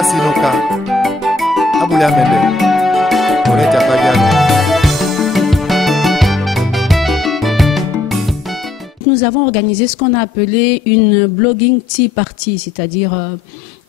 Masinoka, Aboulé Amende, Orette Apagiano. Nous avons organisé ce qu'on a appelé une blogging tea party, c'est-à-dire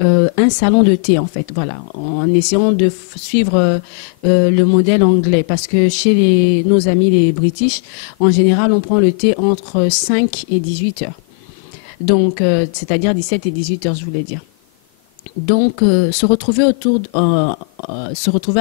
un salon de thé en fait, voilà, en essayant de suivre le modèle anglais, parce que chez nos amis les British, en général, on prend le thé entre 5 et 18 heures. Donc, c'est-à-dire 17 et 18 heures, je voulais dire. Donc, se retrouver à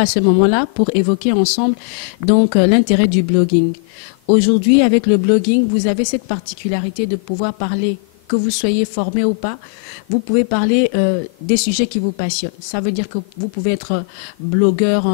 ce moment-là pour évoquer ensemble donc l'intérêt du blogging. Aujourd'hui, avec le blogging, vous avez cette particularité de pouvoir parler, que vous soyez formé ou pas, vous pouvez parler des sujets qui vous passionnent. Ça veut dire que vous pouvez être blogueur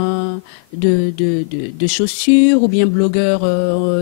de chaussures, ou bien blogueur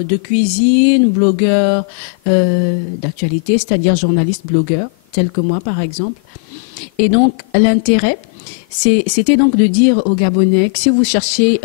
de cuisine, blogueur d'actualité, c'est-à-dire journaliste blogueur, tel que moi par exemple. Et donc, l'intérêt, c'était donc de dire aux Gabonais que si vous cherchez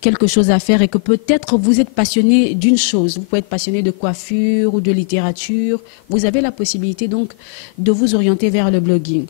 quelque chose à faire et que peut-être vous êtes passionné d'une chose, vous pouvez être passionné de coiffure ou de littérature, vous avez la possibilité donc de vous orienter vers le blogging.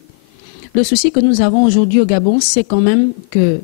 Le souci que nous avons aujourd'hui au Gabon, c'est quand même que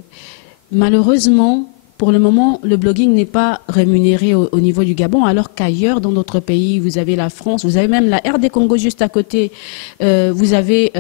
malheureusement, pour le moment, le blogging n'est pas rémunéré au niveau du Gabon, alors qu'ailleurs, dans d'autres pays, vous avez la France, vous avez même la RD Congo juste à côté, vous avez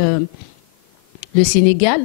le Sénégal.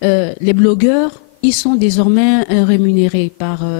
Les blogueurs, ils sont désormais rémunérés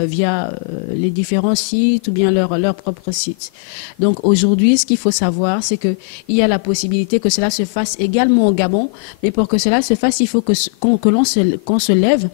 via les différents sites ou bien leur propre site. Donc aujourd'hui, ce qu'il faut savoir, c'est qu'il y a la possibilité que cela se fasse également au Gabon, mais pour que cela se fasse, il faut qu'on se lève,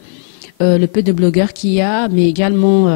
le peu de blogueurs qu'il y a, mais également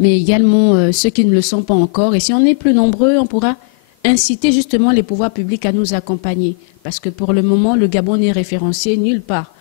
ceux qui ne le sont pas encore. Et si on est plus nombreux, on pourra inciter justement les pouvoirs publics à nous accompagner. Parce que pour le moment, le Gabon n'est référencé nulle part.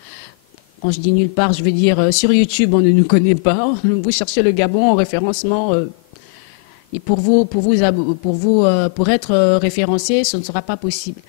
Quand je dis nulle part, je veux dire sur YouTube, on ne nous connaît pas. Vous cherchez le Gabon en référencement. Et pour être référencé, ce ne sera pas possible.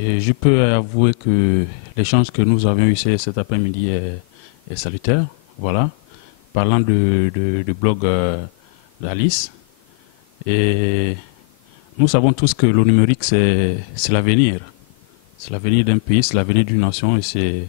Et je peux avouer que l'échange que nous avions eu cet après-midi est salutaire. Voilà. Parlant du blog d'Alice. Et nous savons tous que le numérique, c'est l'avenir. C'est l'avenir d'un pays, c'est l'avenir d'une nation. Et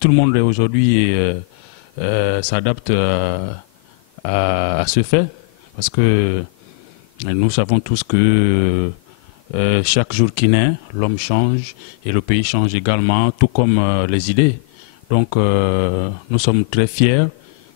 tout le monde aujourd'hui s'adapte à ce fait. Parce que nous savons tous que chaque jour qui naît, l'homme change et le pays change également, tout comme les idées. Donc nous sommes très fiers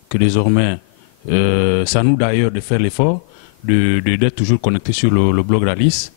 que désormais, c'est à nous d'ailleurs de faire l'effort d'être toujours connectés sur le blog d'Alice,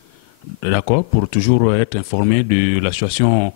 d'accord, pour toujours être informés de la situation,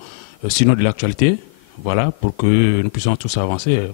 sinon de l'actualité, voilà, pour que nous puissions tous avancer.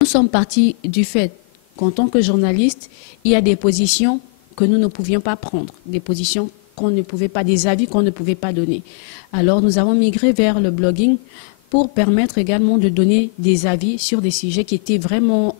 Nous sommes partis du fait qu'en tant que journaliste, il y a des positions que nous ne pouvions pas prendre, des positions qu'on ne pouvait pas, des avis qu'on ne pouvait pas donner. Alors nous avons migré vers le blogging pour permettre également de donner des avis sur des sujets qui étaient vraiment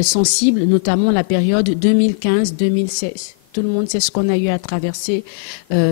sensibles, notamment la période 2015-2016. Tout le monde sait ce qu'on a eu à traverser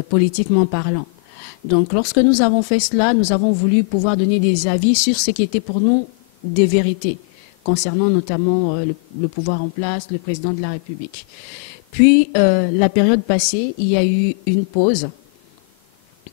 politiquement parlant. Donc lorsque nous avons fait cela, nous avons voulu pouvoir donner des avis sur ce qui était pour nous des vérités, concernant notamment le pouvoir en place, le président de la République. Puis, la période passée, il y a eu une pause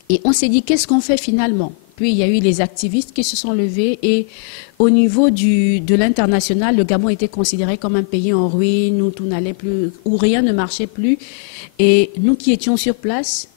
et on s'est dit qu'est-ce qu'on fait finalement? Puis, il y a eu les activistes qui se sont levés et au niveau de l'international, le Gabon était considéré comme un pays en ruine où tout n'allait plus, où rien ne marchait plus. Et nous qui étions sur place,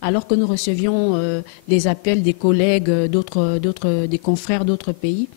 alors que nous recevions des appels des collègues, des confrères d'autres pays,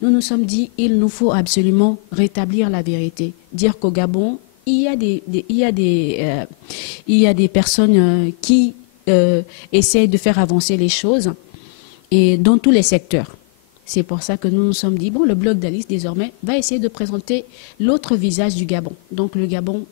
nous nous sommes dit il nous faut absolument rétablir la vérité, dire qu'au Gabon il y a des personnes qui essayent de faire avancer les choses et dans tous les secteurs. C'est pour ça que nous nous sommes dit bon, le blog d'Alice désormais va essayer de présenter l'autre visage du Gabon. Donc le Gabon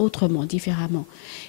autrement, différemment.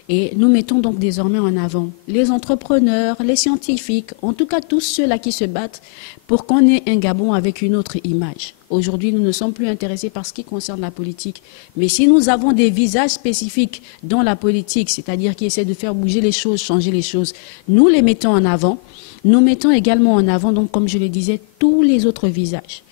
Et nous mettons donc désormais en avant les entrepreneurs, les scientifiques, en tout cas tous ceux-là qui se battent pour qu'on ait un Gabon avec une autre image. Aujourd'hui, nous ne sommes plus intéressés par ce qui concerne la politique. Mais si nous avons des visages spécifiques dans la politique, c'est-à-dire qui essaient de faire bouger les choses, changer les choses, nous les mettons en avant. Nous mettons également en avant, donc, comme je le disais, tous les autres visages.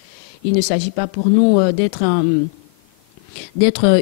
Il ne s'agit pas pour nous d'être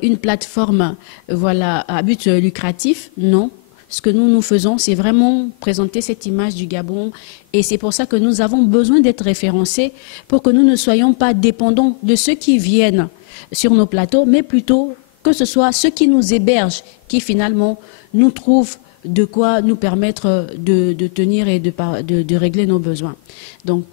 une plateforme voilà, à but lucratif, non. Ce que nous faisons, c'est vraiment présenter cette image du Gabon et c'est pour ça que nous avons besoin d'être référencés pour que nous ne soyons pas dépendants de ceux qui viennent sur nos plateaux, mais plutôt que ce soit ceux qui nous hébergent, qui finalement nous trouvent de quoi nous permettre de tenir et de régler nos besoins. Donc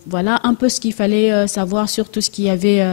voilà un peu ce qu'il fallait savoir sur tout ce qu'il y avait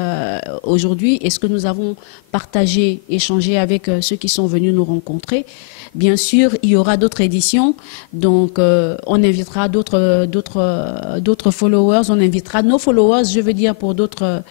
aujourd'hui et ce que nous avons partagé, échangé avec ceux qui sont venus nous rencontrer. Bien sûr, il y aura d'autres éditions, donc on invitera d'autres followers, on invitera nos followers, je veux dire, pour d'autres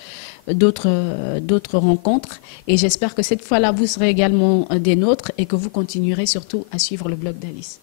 rencontres. Et j'espère que cette fois-là, vous serez également des nôtres et que vous continuerez surtout à suivre le blog d'Alice.